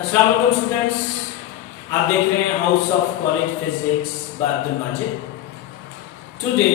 अस्सलाम वालेकुम स्टूडेंट्स, आप देख रहे हैं house of college physics by Abdul Majid. Today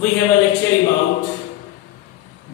we have a lecture about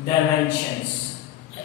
dimensions,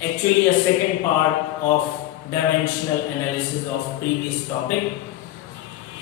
actually a second part of dimensional analysis of previous topic.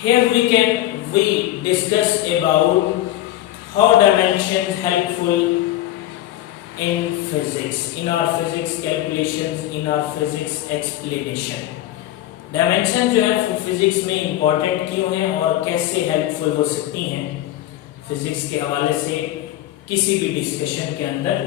Here we discuss about how dimensions helpful in physics, in our physics calculations, in our physics explanation. Dimension जो है फिजिक्स में इंपॉर्टेंट क्यों है और कैसे हेल्पफुल हो सकती हैं फिजिक्स के हवाले से किसी भी डिस्कशन के अंदर।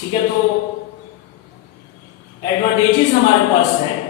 ठीक है, तो एडवांटेजेस हमारे पास हैं।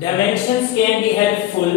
Dimensions can be helpful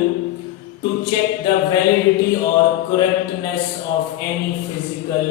to check the validity और correctness of any physical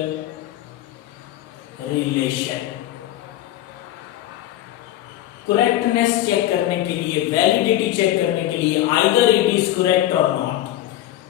relation. Correctness check करने के लिए, वैलिडिटी चेक करने के लिए, आइदर इट इज करेक्ट और not,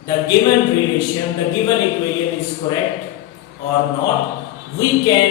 the given relation, the given equation is correct और not, we can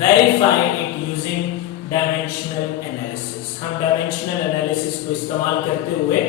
verify it using dimensional analysis. हम डायमेंशनल एनालिसिस को इस्तेमाल करते हुए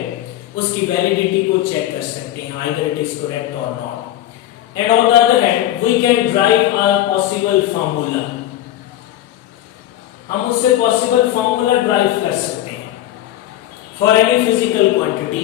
उसकी वैलिडिटी को चेक कर सकते हैं, आइदर इट इज करेक्ट और not. And on the other hand we can derive a possible formula, हम उससे पॉसिबल फार्मूला ड्राइव कर सकते हैं for any physical quantity,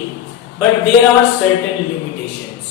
but there are certain limitations.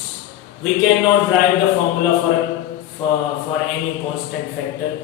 We can not derive the formula for any constant factor.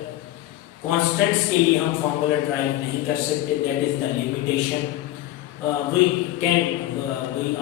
Constants के लिए हम formula derive नहीं कर सकते, that is the limitation. we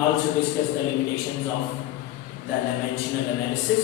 also discuss the limitations of the dimensional analysis।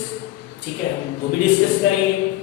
ठीक है, हम वो भी डिस्कस करेंगे।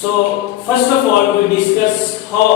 So first of all we discuss how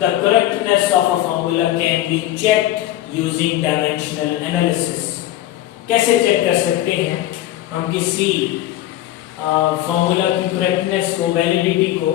the correctness of a formula can be checked using dimensional analysis। कैसे चेक कर सकते हैं हम किसी फॉर्मूला की करेक्टनेस को, वैलिडिटी को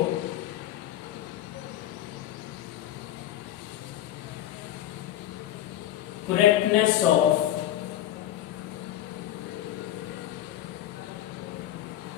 करेक्टनेस ऑफ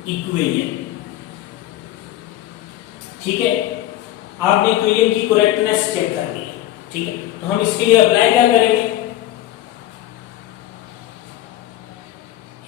इक्वेशन। ठीक है, आपने इक्वेशन की करेक्टनेस चेक करनी है। ठीक है, तो हम इसके लिए अप्लाई क्या करेंगे?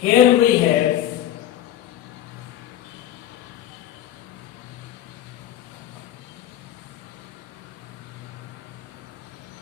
Here we have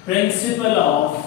principle of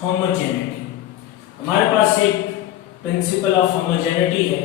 homogeneity। हमारे पास एक प्रिंसिपल ऑफ होमोजेनिटी है,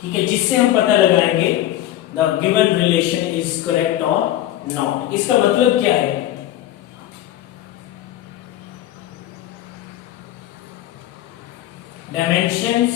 ठीक है, जिससे हम पता लगाएंगे the given relation is correct और नॉट। इसका मतलब क्या है? Dimensions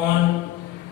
on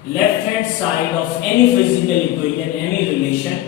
left hand side of any physical equation, any relation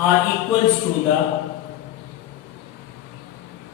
are equals to the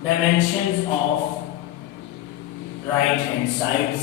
dimensions of right hand side.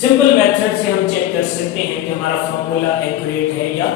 Simple method से हम चेक कर सकते हैं कि हमारा फॉर्मूला एक्यूरेट है या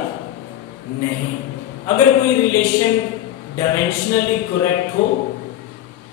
नहीं। अगर कोई रिलेशन डायमेंशनली करेक्ट हो,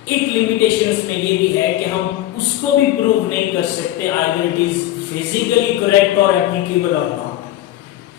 एक लिमिटेशन उसमें ये भी है कि हम उसको भी प्रूव नहीं कर सकते either it is physically correct और एप्लीकेबल और नॉट।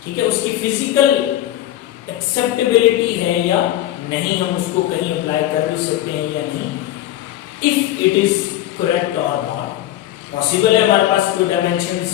ठीक है, उसकी फिजिकल एक्सेप्टेबिलिटी है या नहीं, हम उसको कहीं अप्लाई कर भी सकते हैं या नहीं, इफ इट इज करेक्ट और नॉट। पॉसिबल है हमारे पास कोई डायमेंशंस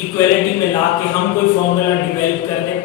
इक्वालिटी में ला के हम कोई फॉर्मूला डिवेलप कर दें,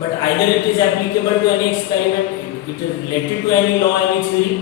but either it is applicable to any experiment, it is related to any law, any theory,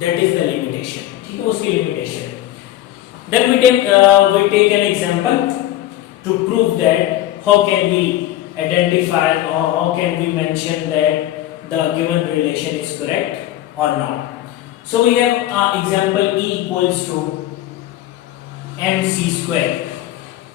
that is the limitation. ठीक है, उसकी limitation. Then we take an example to prove that how can we identify or how can we mention that the given relation is correct or not। So we have example E equals to mc square।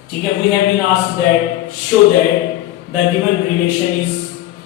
ठीक है, we have been asked that show that the given relation is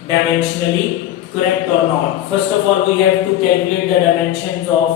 dimensionally correct or not। First of all we have to calculate the dimensions of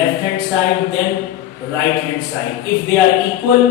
left hand side, then right hand side। if they are equal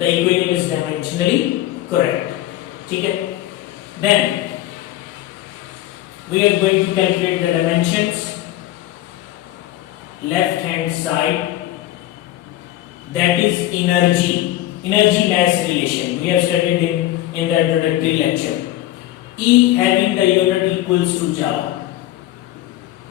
the equation is dimensionally correct। ठीक है, then we are going to calculate the dimensions left hand side, that is energy energy mass relation. We have studied in the introductory lecture. E having the unit equals to joule.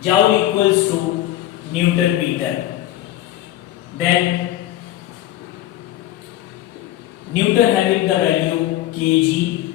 Joule equals to Newton meter. Then Newton having the value kg.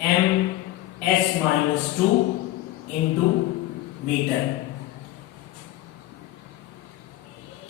M s minus 2 into meter.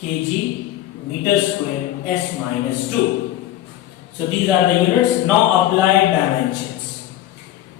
Kg meter square s minus 2. So these are the units. Now apply dimensions.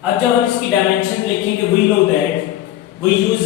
अब जब हम इसकी डायमेंशन लिखेंगे, we know that we use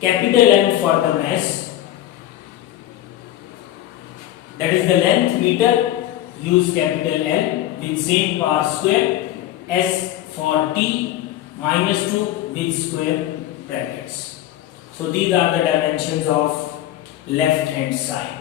capital M for the mass, that is the length meter, use capital L with same power square, S for T minus 2 with square brackets. So these are the dimensions of left hand side.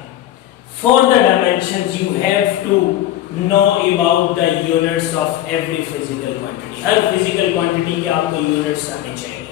For the dimensions you have to know about the units of every physical quantity. Her physical quantity के आपको units आने चाहिए,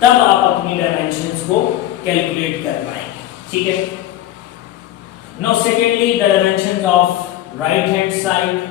तब आप अपनी dimensions को calculate कर पाएंगे. ठीक है. Now secondly, the dimensions of right hand side.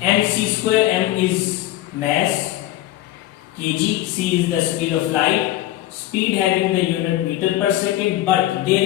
mc square, m is mass, kg, c is the speed of light, speed having the unit meter per second, but there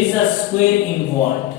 is a square involved.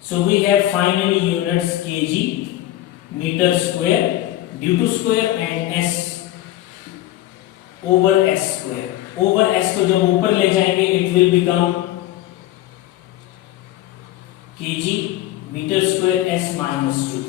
So we have finally units kg, meter square, due to square, and s over s square. Over s को जब ऊपर ले जाएंगे it will become kg meter square s minus 2.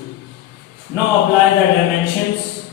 Now apply the dimensions.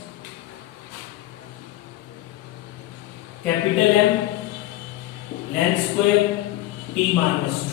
Capital M, length square, t minus 2.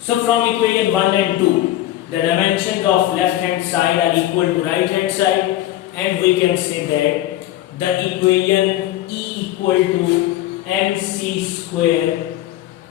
So from equation 1 and 2, the dimensions of left hand side are equal to right hand side, and we can say that the equation E equal to mc square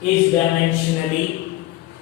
is dimensionally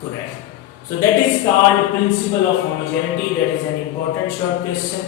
correct. So that is called principle of homogeneity. That is an important short question.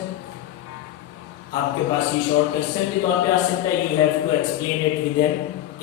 आपके पास ये short question के तौर पे आ सकता है. You have to explain it with an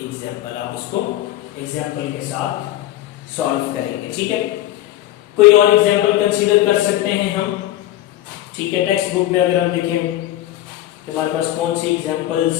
example. आप उसको एग्जांपल के साथ सॉल्व करेंगे. ठीक है. कोई और एग्जांपल कंसीडर कर सकते हैं हम. ठीक है. टेक्स्ट बुक में अगर हम देखें कि हमारे पास कौन सी एग्जांपल्स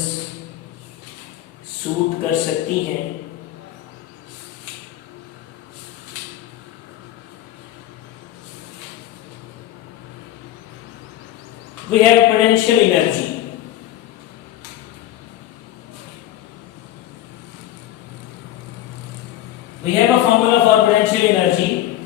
सूट कर सकती हैं. We have potential energy. We have a formula for potential energy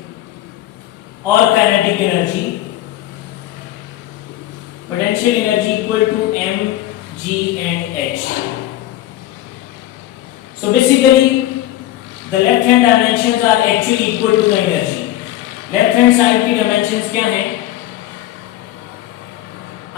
or kinetic energy. Potential energy equal to m, g and h. So basically the left hand dimensions are actually equal to the energy. Left hand side की dimensions क्या हैं?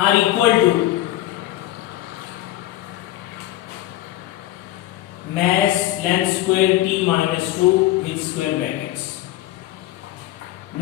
Are equal to mass length square t minus 2 with square brackets.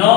Now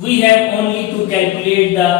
we have only to calculate the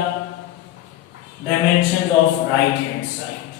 dimensions of right hand side.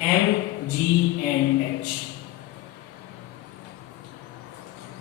M, G and H.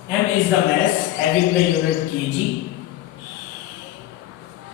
M is the mass having the unit kg.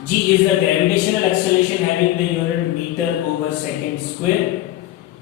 G is the gravitational acceleration having the unit meter over second square.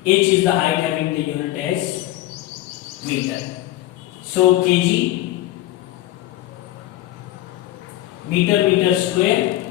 H is the height having the unit as meter. So kg meter square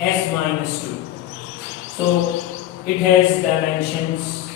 s minus 2. So it has dimensions.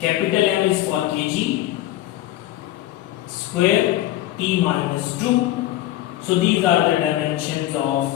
Capital M is for kg, square t minus 2. So these are the dimensions of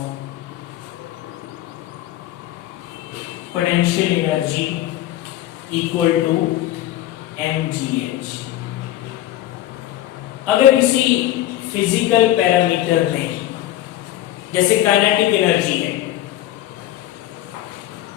potential energy equal to mgh. अगर किसी physical parameter में जैसे kinetic energy है,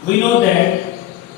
we know that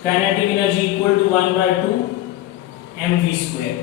kinetic energy equal to 1/2 mv square.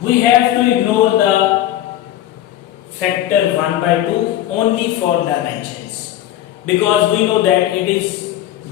We have to ignore the factor 1/2 only for dimensions, because we know that it is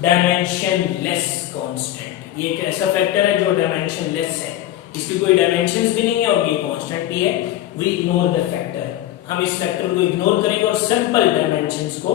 dimensionless constant. ये एक ऐसा फैक्टर है जो dimensionless है, इसकी कोई dimensions भी नहीं है और ये constant भी है. We ignore the factor. हम इस फैक्टर को इग्नोर करेंगे और सिंपल डायमेंशंस को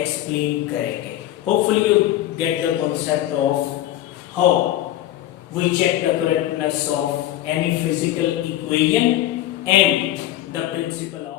एक्सप्लेन करेंगे. Hopefully you get the concept of how we check the correctness of any physical equation and the principle